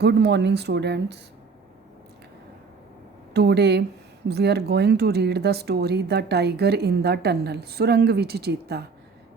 Good morning, students. Today we are going to read the story The Tiger in the Tunnel, Surang Vich Cheetah.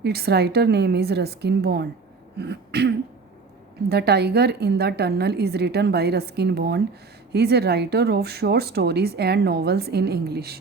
Its writer name is Ruskin Bond. The Tiger in the Tunnel is written by Ruskin Bond. He is a writer of short stories and novels in English.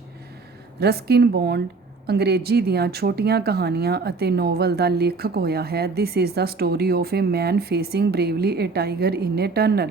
Ruskin bond ਅੰਗਰੇਜ਼ੀ ਦੀਆਂ ਛੋਟੀਆਂ ਕਹਾਣੀਆਂ ਅਤੇ novel ਦਾ ਲੇਖਕ ਹੋਇਆ ਹੈ। This is the story of a man facing bravely a tiger in a tunnel.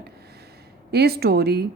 ਇਹ story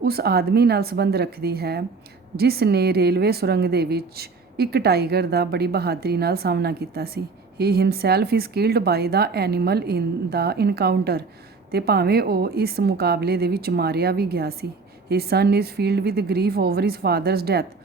ਉਸ ਆਦਮੀ ਨਾਲ ਸੰਬੰਧ ਰੱਖਦੀ ਹੈ ਜਿਸ ਨੇ ਰੇਲਵੇ ਸੁਰੰਗ ਦੇ ਵਿੱਚ ਇੱਕ ਟਾਈਗਰ ਦਾ ਬੜੀ ਬਹਾਦਰੀ ਨਾਲ ਸਾਹਮਣਾ ਕੀਤਾ ਸੀ। He himself is killed by the animal in the encounter, ਅਤੇ ਭਾਵੇਂ ਉਹ ਇਸ ਮੁਕਾਬਲੇ ਦੇ ਵਿੱਚ ਮਾਰਿਆ ਵੀ ਗਿਆ ਸੀ। His son is filled with grief over his father's death.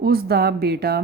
ਉਸ ਦਾ ਬੇਟਾ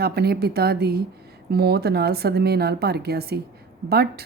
ਆਪਣੇ ਪਿਤਾ ਦੀ ਮੌਤ ਨਾਲ ਸਦਮੇ ਨਾਲ ਭਰ ਗਿਆ ਸੀ। But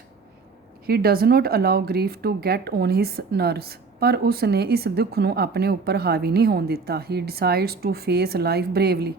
he does not allow grief to get on his nerves. ਪਰ ਉਸ ਨੇ ਇਸ ਦੁੱਖ ਨੂੰ ਆਪਣੇ ਉੱਪਰ ਹਾਵੀ ਨਹੀਂ ਹੋਣ ਦਿੱਤਾ। ਹੀ ਡਿਸਾਈਡਸ ਟੂ ਫੇਸ ਲਾਈਫ ਬਰੇਵਲੀ,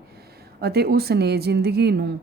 ਅਤੇ ਉਸ ਨੇ ਜ਼ਿੰਦਗੀ ਨੂੰ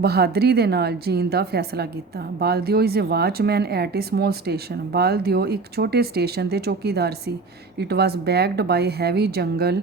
ਬਹਾਦਰੀ ਦੇ ਨਾਲ ਜੀਣ ਦਾ ਫੈਸਲਾ ਕੀਤਾ। Baldeo is a watchman at a small station. Baldeo ਇੱਕ ਛੋਟੇ ਸਟੇਸ਼ਨ 'ਤੇ ਚੌਕੀਦਾਰ ਸੀ। It was backed by heavy jungle.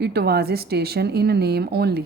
It was a station in name only.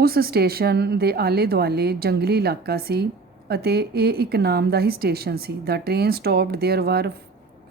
ਉਸ ਸਟੇਸ਼ਨ ਦੇ ਆਲੇ ਦੁਆਲੇ ਜੰਗਲੀ ਇਲਾਕਾ ਸੀ ਅਤੇ ਇਹ ਇੱਕ ਨਾਮ ਦਾ ਹੀ ਸਟੇਸ਼ਨ ਸੀ। The train stopped there were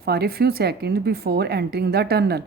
for a few second before entering the tunnel.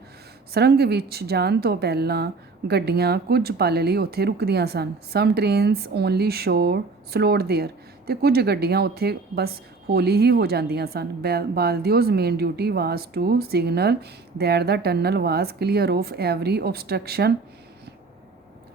ਸੁਰੰਗ ਵਿੱਚ ਜਾਣ ਤੋਂ ਪਹਿਲਾਂ ਗੱਡੀਆਂ ਕੁਝ ਪਲ ਲਈ ਉੱਥੇ ਰੁਕਦੀਆਂ ਸਨ। Some trains only slowed there, ਅਤੇ ਕੁਝ ਗੱਡੀਆਂ ਉੱਥੇ ਬਸ ਹੌਲੀ ਹੀ ਹੋ ਜਾਂਦੀਆਂ ਸਨ। Baldeo's main duty was to signal that the tunnel was clear of every obstruction.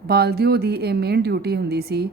Baldeo ਦੀ ਇਹ ਮੇਨ ਡਿਊਟੀ ਹੁੰਦੀ ਸੀ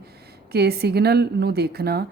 ਕਿ ਸਿਗਨਲ ਨੂੰ ਦੇਖਣਾ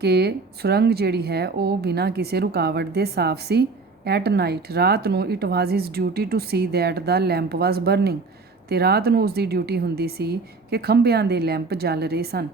ਕਿ ਸੁਰੰਗ ਜਿਹੜੀ ਹੈ ਉਹ ਬਿਨਾਂ ਕਿਸੇ ਰੁਕਾਵਟ ਦੇ ਸਾਫ਼ ਸੀ। ਐਟ ਨਾਈਟ, ਰਾਤ ਨੂੰ, it was his duty to see that the lamp was burning, ਅਤੇ ਰਾਤ ਨੂੰ ਉਸਦੀ ਡਿਊਟੀ ਹੁੰਦੀ ਸੀ ਕਿ ਖੰਭਿਆਂ ਦੇ ਲੈਂਪ ਜਲ ਰਹੇ ਸਨ।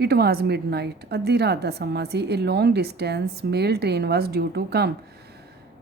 ਇਟ ਵਾਜ਼ ਮਿਡ ਨਾਈਟ, ਅੱਧੀ ਰਾਤ ਦਾ ਸਮਾਂ ਸੀ। A long distance mail train was due to come.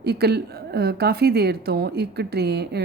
ਇੱਕ ਕਾਫੀ ਦੇਰ ਤੋਂ ਇੱਕ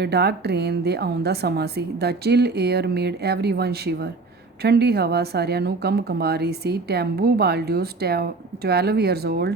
ਡਾਕ ਟ੍ਰੇਨ ਦੇ ਆਉਣ ਦਾ ਸਮਾਂ ਸੀ। The chill air made everyone shiver. ਠੰਡੀ ਹਵਾ ਸਾਰਿਆਂ ਨੂੰ ਕੰਬਕੰਬਾ ਰਹੀ ਸੀ। Tembu Baldeo's 12 years old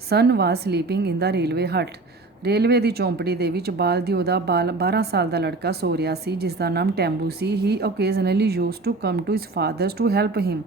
son was sleeping in the railway hut. Railway ਦੀ ਚੌਂਪੜੀ ਦੇ ਵਿੱਚ ਬਾਲਦਿਓ ਦਾ 12 ਸਾਲ ਦਾ ਲੜਕਾ ਸੋ ਰਿਹਾ ਸੀ ਜਿਸ ਦਾ ਨਾਮ ਟੈਂਬੂ ਸੀ। He occasionally use to come to his father's to help him.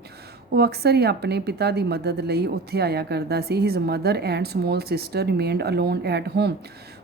ਉਹ ਅਕਸਰ ਹੀ ਆਪਣੇ ਪਿਤਾ ਦੀ ਮਦਦ ਲਈ ਉੱਥੇ ਆਇਆ ਕਰਦਾ ਸੀ। His mother and small sister remained alone at home.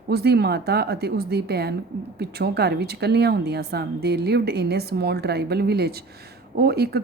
ਉਸਦੀ ਮਾਤਾ ਅਤੇ ਉਸਦੀ ਭੈਣ ਪਿੱਛੋਂ ਘਰ ਵਿੱਚ ਇਕੱਲੀਆਂ ਹੁੰਦੀਆਂ ਸਨ। ਦੇ ਲਿਵਡ ਇਨ ਏ ਸਮੋਲ ਟਰਾਈਬਲ ਵਿਲੇਜ। ਉਹ ਇੱਕ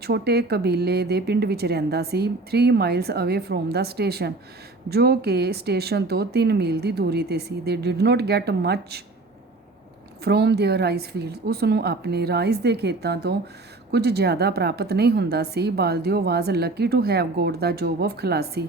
ਛੋਟੇ ਕਬੀਲੇ ਦੇ ਪਿੰਡ ਵਿੱਚ ਰਹਿੰਦਾ ਸੀ। 3 miles ਅਵੇ ਫਰੋਮ ਦਾ ਸਟੇਸ਼ਨ, ਜੋ ਕਿ ਸਟੇਸ਼ਨ ਤੋਂ 3 ਮੀਲ ਦੀ ਦੂਰੀ 'ਤੇ ਸੀ। They did not get much from their rice field. ਉਸ ਨੂੰ ਆਪਣੇ ਰਾਈਸ ਦੇ ਖੇਤਾਂ ਤੋਂ ਕੁਝ ਜ਼ਿਆਦਾ ਪ੍ਰਾਪਤ ਨਹੀਂ ਹੁੰਦਾ ਸੀ। Baldeo was lucky to have got the job of khalasi.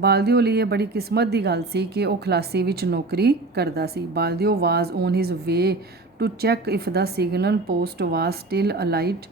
Baldeo ਲਈ ਇਹ ਬੜੀ ਕਿਸਮਤ ਦੀ ਗੱਲ ਸੀ ਕਿ ਉਹ ਖਲਾਸੀ ਵਿੱਚ ਨੌਕਰੀ ਕਰਦਾ ਸੀ। Baldeo was on his way to check if the signal post was still alight.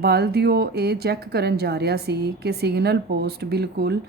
Baldeo ਇਹ ਚੈੱਕ ਕਰਨ ਜਾ ਰਿਹਾ ਸੀ ਕਿ ਸਿਗਨਲ ਪੋਸਟ ਬਿਲਕੁਲ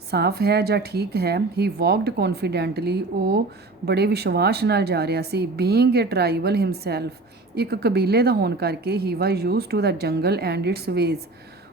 ਸਾਫ਼ ਹੈ ਜਾਂ ਠੀਕ ਹੈ। ਹੀ ਵਾਕਡ ਕੌਨਫੀਡੈਂਟਲੀ। ਉਹ ਬੜੇ ਵਿਸ਼ਵਾਸ ਨਾਲ ਜਾ ਰਿਹਾ ਸੀ। ਬੀਇੰਗ ਏ ਟਰਾਈਬਲ ਹਿਮਸੈਲਫ, ਇੱਕ ਕਬੀਲੇ ਦਾ ਹੋਣ ਕਰਕੇ ਹੀ ਵਾਜ਼ ਯੂਜ਼ ਟੂ ਦਾ ਜੰਗਲ ਐਂਡ ਇਟਸ ਵੇਜ਼।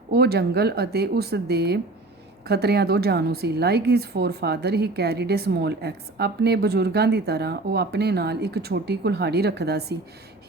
ਉਹ ਜੰਗਲ ਅਤੇ ਉਸ ਦੇ ਖਤਰਿਆਂ ਤੋਂ ਜਾਣੂ ਸੀ। ਲਾਈਕ ਹਿਜ਼ ਫੋਰਫਾਦਰ ਹੀ ਕੈਰੀਡ ਏ ਸਮੋਲ ਐਕਸ। ਆਪਣੇ ਬਜ਼ੁਰਗਾਂ ਦੀ ਤਰ੍ਹਾਂ ਉਹ ਆਪਣੇ ਨਾਲ ਇੱਕ ਛੋਟੀ ਕੁਲਹਾੜੀ ਰੱਖਦਾ ਸੀ।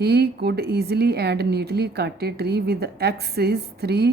He could easily and neatly cut a tree with axes 3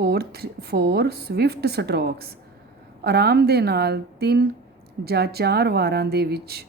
or 4 swift strokes. ਆਰਾਮ ਦੇ ਨਾਲ 3 ਜਾਂ 4 ਵਾਰਾਂ ਦੇ ਵਿੱਚ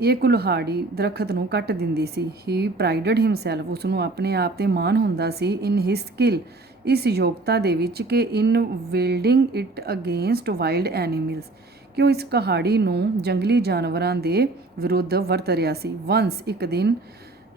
ਇਹ ਕੁਲਹਾੜੀ ਦਰਖਤ ਨੂੰ ਕੱਟ ਦਿੰਦੀ ਸੀ। ਹੀ ਪ੍ਰਾਈਡਡ ਹਿਮਸੈਲਫ। ਉਸ ਨੂੰ ਆਪਣੇ ਆਪ 'ਤੇ ਮਾਣ ਹੁੰਦਾ ਸੀ। ਇਨ ਹਿਸ ਸਕਿੱਲ, ਇਸ ਯੋਗਤਾ ਦੇ ਵਿੱਚ ਕਿ ਇਨ building it against wild animals, ਕਿ ਉਹ ਇਸ ਕੁਹਾੜੀ ਨੂੰ ਜੰਗਲੀ ਜਾਨਵਰਾਂ ਦੇ ਵਿਰੁੱਧ ਵਰਤ ਰਿਹਾ ਸੀ। ਵੰਸ, ਇੱਕ ਦਿਨ,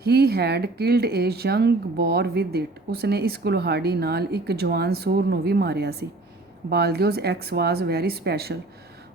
he had killed A young bore with it. ਉਸਨੇ ਇਸ ਕੁਲਹਾੜੀ ਨਾਲ ਇੱਕ ਜਵਾਨ ਸੂਰ ਨੂੰ ਵੀ ਮਾਰਿਆ ਸੀ। Baldeo's axe was very special.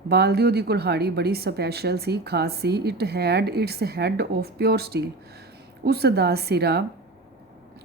Baldeo ਦੀ ਕੁਲਹਾੜੀ ਬੜੀ ਸਪੈਸ਼ਲ ਸੀ, ਖਾਸ ਸੀ। It had its head of pure steel. ਉਸ ਦਾ ਸਿਰਾ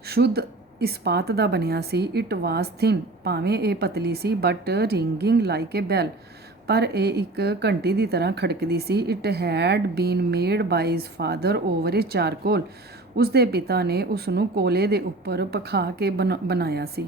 ਸ਼ੁੱਧ ਇਸਪਾਤ ਦਾ ਬਣਿਆ ਸੀ। ਇਟ ਵਾਜ਼ ਥਿਨ, ਭਾਵੇਂ ਇਹ ਪਤਲੀ ਸੀ, but ringing like a bell, ਪਰ ਇਹ ਇੱਕ ਘੰਟੀ ਦੀ ਤਰ੍ਹਾਂ ਖੜਕਦੀ ਸੀ। It had been made by his father over a charcoal. ਉਸਦੇ ਪਿਤਾ ਨੇ ਉਸ ਨੂੰ ਕੋਲੇ ਦੇ ਉੱਪਰ ਪਕਾ ਕੇ ਬਣਾਇਆ ਸੀ।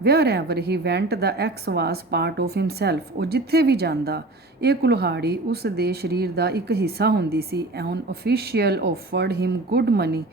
Wherever he went the axe was part of himself. ਉਹ ਜਿੱਥੇ ਵੀ ਜਾਂਦਾ ਇਹ ਕੁਲਹਾੜੀ ਉਸ ਦੇ ਸਰੀਰ ਦਾ ਇੱਕ ਹਿੱਸਾ ਹੁੰਦੀ ਸੀ। An official offered him good money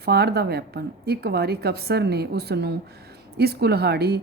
for the weapon. ਇੱਕ ਵਾਰ ਇੱਕ ਅਫਸਰ ਨੇ ਉਸ ਨੂੰ ਇਸ ਕੁਲਹਾੜੀ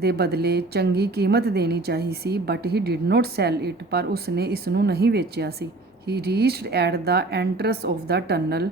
ਦੇ ਬਦਲੇ ਚੰਗੀ ਕੀਮਤ ਦੇਣੀ ਚਾਹੀ ਸੀ, but he did not sell it. ਪਰ ਉਸਨੇ ਇਸ ਨੂੰ ਨਹੀਂ ਵੇਚਿਆ ਸੀ। He reached at the entrance of the tunnel.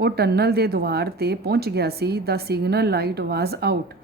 ਉਹ ਟਨਲ ਦੇ ਦੁਆਰ 'ਤੇ ਪਹੁੰਚ ਗਿਆ ਸੀ। The signal light was out.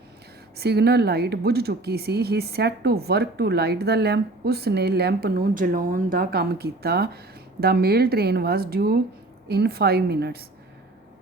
Signal light ਬੁਝ ਚੁੱਕੀ ਸੀ। He set to work to light the lamp. ਉਸ ਨੇ ਲੈਂਪ ਨੂੰ ਜਲਾਉਣ ਦਾ ਕੰਮ ਕੀਤਾ। The mail train was due in 5 minutes.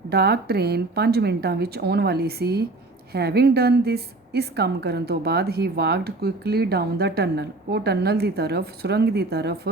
ਡਾਕ ਟ੍ਰੇਨ 5 ਮਿੰਟਾਂ ਵਿੱਚ ਆਉਣ ਵਾਲੀ ਸੀ। ਹੈਵਿੰਗ ਡਨ ਦਿਸ। ਇਸ ਕੰਮ ਕਰਨ ਤੋਂ ਬਾਅਦ he walked quickly down the tunnel. ਉਹ ਟਨਲ ਦੀ ਤਰਫ, ਸੁਰੰਗ ਦੀ ਤਰਫ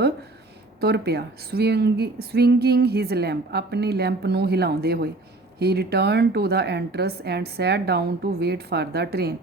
ਤੁਰ ਪਿਆ। Swinging his lamp. ਆਪਣੀ ਲੈਂਪ ਨੂੰ ਹਿਲਾਉਂਦੇ ਹੋਏ। He return to the entrance and sat down to wait for the train.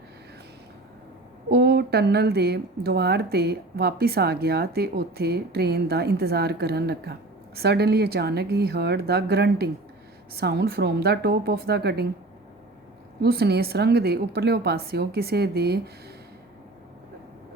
ਉਹ ਟਨਲ ਦੇ ਦੁਆਰ 'ਤੇ ਵਾਪਿਸ ਆ ਗਿਆ ਤੇ ਉੱਥੇ ਟ੍ਰੇਨ ਦਾ ਇੰਤਜ਼ਾਰ ਕਰਨ ਲੱਗਾ। ਸਡਨਲੀ ਅਚਾਨਕ he heard the grunting sound from the top of the cutting. ਉਸ ਨੇ ਸੁਰੰਗ ਦੇ ਉੱਪਰਲੇ ਪਾਸਿਓਂ ਕਿਸੇ ਦੇ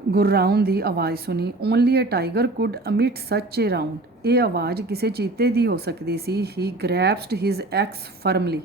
ਗੁਰਰਾਉਣ ਦੀ ਆਵਾਜ਼ ਸੁਣੀ। ਓਨਲੀ ਅ ਟਾਈਗਰ ਕੁਡ ਅਮਿਟ ਸੱਚ ਏ ਰਾਉਂਡ। ਇਹ ਆਵਾਜ਼ ਕਿਸੇ ਚੀਤੇ ਦੀ ਹੋ ਸਕਦੀ ਸੀ। ਹੀ ਗ੍ਰੈਬਸਡ ਹਿਜ਼ ਐਕਸ ਫਰਮਲੀ।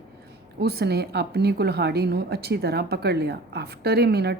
ਉਸ ਨੇ ਆਪਣੀ ਕੁਲਹਾੜੀ ਨੂੰ ਅੱਛੀ ਤਰ੍ਹਾਂ ਪਕੜ ਲਿਆ। ਆਫਟਰ ਏ ਮਿੰਟ,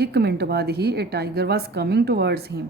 1 ਮਿੰਟ ਬਾਅਦ ਹੀ a tiger was coming towards him.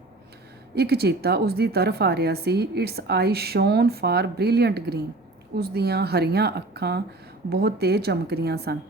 ਇੱਕ ਚੀਤਾ ਉਸ ਦੀ ਤਰਫ ਆ ਰਿਹਾ ਸੀ। Its eye shone for brilliant green. ਉਸ ਦੀਆਂ ਹਰੀਆਂ ਅੱਖਾਂ ਬਹੁਤ ਤੇਜ਼ ਚਮਕ ਰਹੀਆਂ ਸਨ।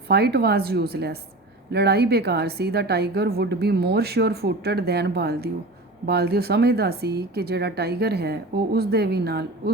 ਫਾਈਟ ਵਾਜ਼ ਯੂਜ਼ਲੈਸ। ਲੜਾਈ ਬੇਕਾਰ ਸੀ। The tiger would be more sure footed than Baldeo. Baldeo ਸਮਝਦਾ ਸੀ ਕਿ ਜਿਹੜਾ ਟਾਈਗਰ ਹੈ ਉਹ ਉਸ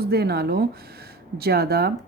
ਦੇ ਨਾਲੋਂ ਜ਼ਿਆਦਾ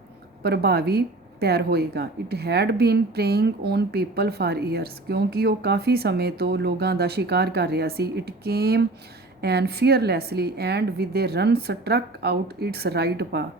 ਪ੍ਰਭਾਵੀ ਪੈਰ ਹੋਏਗਾ। It had been preying on people for years. ਕਿਉਂਕਿ ਉਹ ਕਾਫੀ ਸਮੇਂ ਤੋਂ ਲੋਕਾਂ ਦਾ ਸ਼ਿਕਾਰ ਕਰ ਰਿਹਾ ਸੀ। It came and fearlessly and with a run struck out its right paw.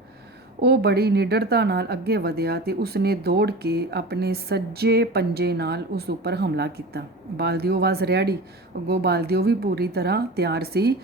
ਉਹ ਬੜੀ ਨਿਡਰਤਾ ਨਾਲ ਅੱਗੇ ਵਧਿਆ ਤੇ ਉਸਨੇ ਦੌੜ ਕੇ ਆਪਣੇ ਸੱਜੇ ਪੰਜੇ ਨਾਲ ਉਸ ਉੱਪਰ ਹਮਲਾ ਕੀਤਾ। ਬਾਲਦੀਓ ਵਾਜ਼ ਰੈਡੀ। ਅੱਗੋਂ ਬਾਲਦੀਓ ਵੀ ਪੂਰੀ ਤਰ੍ਹਾਂ ਤਿਆਰ ਸੀ।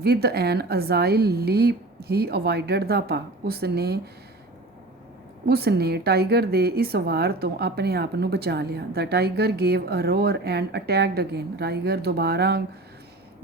With N ਅਜ਼ਾਈਲ leap he avoided ਦਾ ਪਾ। ਉਸਨੇ ਟਾਈਗਰ ਦੇ ਇਸ ਵਾਰ ਤੋਂ ਆਪਣੇ ਆਪ ਨੂੰ ਬਚਾ ਲਿਆ। The tiger gave a roar and attacked again. Tiger ਦੁਬਾਰਾ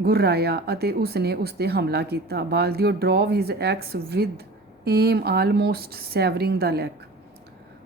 ਗੁਰਰਾਇਆ ਅਤੇ ਉਸਨੇ ਉਸ 'ਤੇ ਹਮਲਾ ਕੀਤਾ। Baldeo drove his axe with aim almost severing the leg.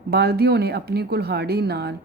ਬਾਲਦੀਓ ਨੇ ਆਪਣੀ ਕੁਲਹਾੜੀ ਨਾਲ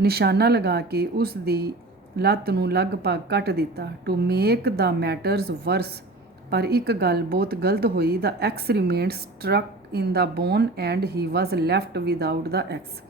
ਨਿਸ਼ਾਨਾ ਲਗਾ ਕੇ ਉਸ ਦੀ ਲੱਤ ਨੂੰ ਲਗਭਗ ਕੱਟ ਦਿੱਤਾ। To make the matters worse. ਪਰ ਇੱਕ ਗੱਲ ਬਹੁਤ ਗਲਤ ਹੋਈ। The axe remained struck in the bone and he was left without the axe.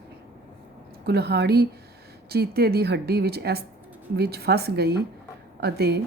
ਕੁਲਹਾੜੀ ਚੀਤੇ ਦੀ ਹੱਡੀ ਵਿੱਚ ਫਸ ਗਈ ਅਤੇ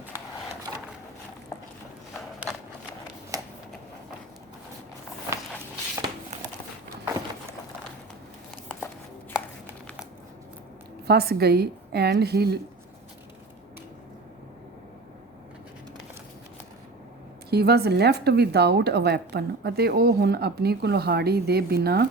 he was left without a weapon. ਅਤੇ ਉਹ ਹੁਣ ਆਪਣੀ ਕੁਲਹਾੜੀ ਦੇ ਬਿਨਾਂ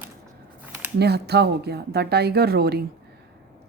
ਨਿਹੱਥਾ ਹੋ ਗਿਆ। ਦਾ ਟਾਈਗਰ ਰੋਰਿੰਗ।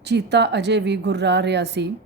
ਚੀਤਾ ਅਜੇ ਵੀ ਗੁਰਰਾ ਰਿਹਾ ਸੀ।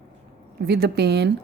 ਵਿਦ ਪੇਨ,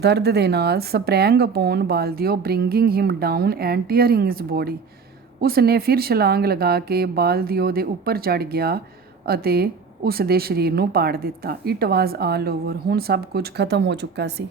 ਦਰਦ ਦੇ ਨਾਲ। Sprang upon Baldeo bringing him down and tearing his body. ਉਸ ਨੇ ਫਿਰ ਛਲਾਂਗ ਲਗਾ ਕੇ ਬਾਲਦੀਓ ਦੇ ਉੱਪਰ ਚੜ੍ਹ ਗਿਆ ਅਤੇ ਉਸ ਦੇ ਸਰੀਰ ਨੂੰ ਪਾੜ ਦਿੱਤਾ। It was all over. ਹੁਣ ਸਭ ਕੁਝ ਖਤਮ ਹੋ ਚੁੱਕਾ ਸੀ।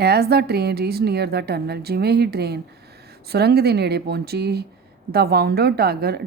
As the train reach near the tunnel. ਜਿਵੇਂ ਹੀ ਟ੍ਰੇਨ ਸੁਰੰਗ ਦੇ ਨੇੜੇ ਪਹੁੰਚੀ, the wounded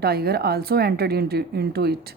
tiger also entered into it.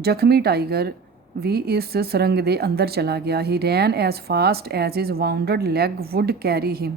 ਜ਼ਖਮੀ ਟਾਈਗਰ ਵੀ ਇਸ ਸੁਰੰਗ ਦੇ ਅੰਦਰ ਚਲਾ ਗਿਆ। He ran as fast as his wounded leg would carry him.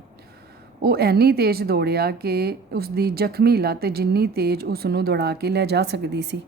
ਉਹ ਐਨੀ ਤੇਜ਼ ਦੌੜਿਆ ਕਿ ਉਸ ਦੀ ਜ਼ਖਮੀ ਲੱਤ ਜਿੰਨੀ ਤੇਜ਼ ਉਸ ਨੂੰ ਦੌੜਾ ਕੇ ਲੈ ਜਾ ਸਕਦੀ ਸੀ।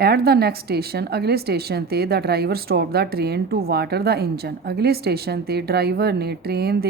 At the next station. ਅਗਲੇ ਸਟੇਸ਼ਨ 'ਤੇ the driver stop the train to water the engine. ਅਗਲੇ ਸਟੇਸ਼ਨ 'ਤੇ ਡਰਾਈਵਰ ਨੇ ਟ੍ਰੇਨ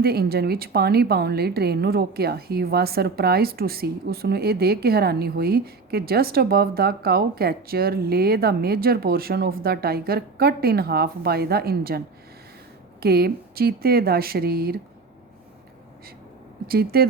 ਦੇ ਇੰਜਨ ਵਿੱਚ ਪਾਣੀ ਪਾਉਣ ਲਈ ਟ੍ਰੇਨ ਨੂੰ ਰੋਕਿਆ। He was surprise to see. ਉਸ ਨੂੰ ਇਹ ਦੇਖ ਕੇ ਹੈਰਾਨੀ ਹੋਈ ਕਿ just above the cow catcher lay the major portion of the tiger cut in half by the engine. ਕਿ ਚੀਤੇ ਦਾ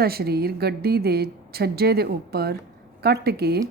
ਸਰੀਰ ਗੱਡੀ ਦੇ ਛੱਜੇ ਦੇ ਉੱਪਰ ਕੱਟ ਕੇ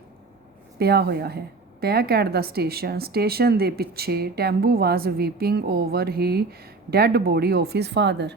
ਪਿਆ ਹੋਇਆ ਹੈ। Back at the station. Station ਦੇ ਪਿੱਛੇ Tembu was weeping over he dead body of his father.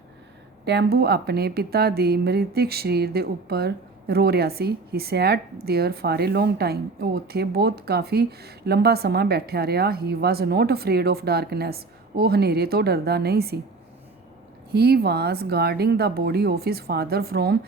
Tembu ਆਪਣੇ ਪਿਤਾ ਦੀ ਮ੍ਰਿਤਕ ਸਰੀਰ ਦੇ ਉੱਪਰ ਰੋ ਰਿਹਾ ਸੀ। He sat there for a long time, ਉਹ ਉੱਥੇ ਬਹੁਤ ਕਾਫੀ ਲੰਬਾ ਸਮਾਂ ਬੈਠਿਆ ਰਿਹਾ। He was not afraid of darkness, ਉਹ ਹਨੇਰੇ ਤੋਂ ਡਰਦਾ ਨਹੀਂ ਸੀ। He was guarding the body of his father from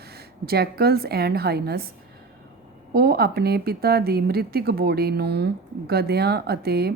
jackals and ਹਾਈਨਸ, ਉਹ ਆਪਣੇ ਪਿਤਾ ਦੀ ਮ੍ਰਿਤਕ ਬੋਡੀ ਨੂੰ ਗਧਿਆਂ ਅਤੇ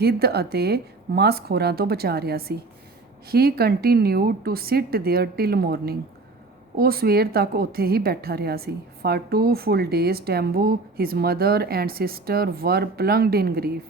ਗਿੱਧ ਅਤੇ ਮਾਸਖੋਰਾਂ ਤੋਂ ਬਚਾ ਰਿਹਾ ਸੀ। He continued to sit there till morning, ਉਹ ਸਵੇਰ ਤੱਕ ਉੱਥੇ ਹੀ ਬੈਠਾ ਰਿਹਾ ਸੀ। For 2 full days Tembu, his mother and sister were plunged in grief,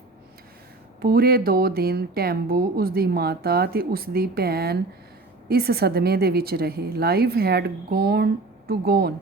ਪੂਰੇ 2 ਦਿਨ ਟੈਂਬੂ, ਉਸਦੀ ਮਾਤਾ ਤੇ ਉਸਦੀ ਭੈਣ ਇਸ ਸਦਮੇ ਦੇ ਵਿੱਚ ਰਹੇ। Life had gone to gone,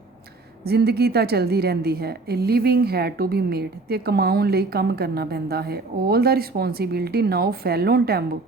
ਜ਼ਿੰਦਗੀ ਤਾਂ ਚਲਦੀ ਰਹਿੰਦੀ ਹੈ। A living had to be made, ਤੇ ਕਮਾਉਣ ਲਈ ਕੰਮ ਕਰਨਾ ਪੈਂਦਾ ਹੈ। ਆਲ ਦਾ ਰਿਸਪੋਂਸੀਬਿਲਿਟੀ ਨਾਓ ਫੈਲ ਔਨ ਟੈਂਬੂ,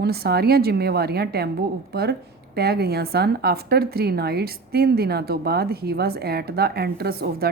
ਹੁਣ ਸਾਰੀਆਂ ਜ਼ਿੰਮੇਵਾਰੀਆਂ ਟੈਂਬੂ ਉੱਪਰ ਪੈ ਗਈਆਂ ਸਨ। ਆਫਟਰ 3 nights, 3 ਦਿਨਾਂ ਤੋਂ ਬਾਅਦ he was at the entrance of the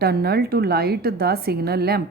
tunnel to light the signal lamp,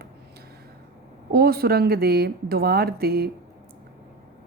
ਉਹ ਸੁਰੰਗ ਦੇ ਦੁਆਰ 'ਤੇ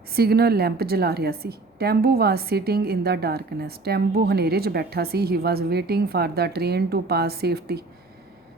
ਸਿਗਨਲ ਲੈਂਪ ਜਲਾ ਰਿਹਾ ਸੀ। ਟੈਂਬੂ ਵਾਜ਼ ਸਿਟਿੰਗ ਇਨ ਦਾ ਡਾਰਕਨੈਸ, ਟੈਂਬੂ ਹਨੇਰੇ 'ਚ ਬੈਠਾ ਸੀ। He was waiting for the train to pass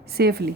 safely,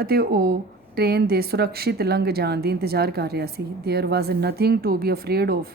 ਅਤੇ ਉਹ ਟ੍ਰੇਨ ਦੇ ਸੁਰੱਖਿਅਤ ਲੰਘ ਜਾਣ ਦੀ ਇੰਤਜ਼ਾਰ ਕਰ ਰਿਹਾ ਸੀ। There was nothing to be afraid of,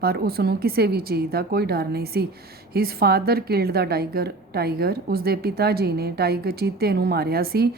ਪਰ ਉਸ ਨੂੰ ਕਿਸੇ ਵੀ ਚੀਜ਼ ਦਾ ਕੋਈ ਡਰ ਨਹੀਂ ਸੀ। His father killed the tiger, ਉਸਦੇ ਪਿਤਾ ਜੀ ਨੇ ਚੀਤੇ ਨੂੰ ਮਾਰਿਆ ਸੀ।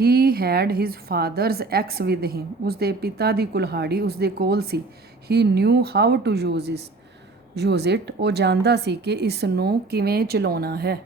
He had his father's axe with him, ਉਸਦੇ ਪਿਤਾ ਦੀ ਕੁਲਹਾੜੀ ਉਸਦੇ ਕੋਲ ਸੀ। He knew how to use it, ਉਹ ਜਾਣਦਾ ਸੀ ਕਿ ਇਸ ਨੂੰ ਕਿਵੇਂ ਚਲਾਉਣਾ ਹੈ।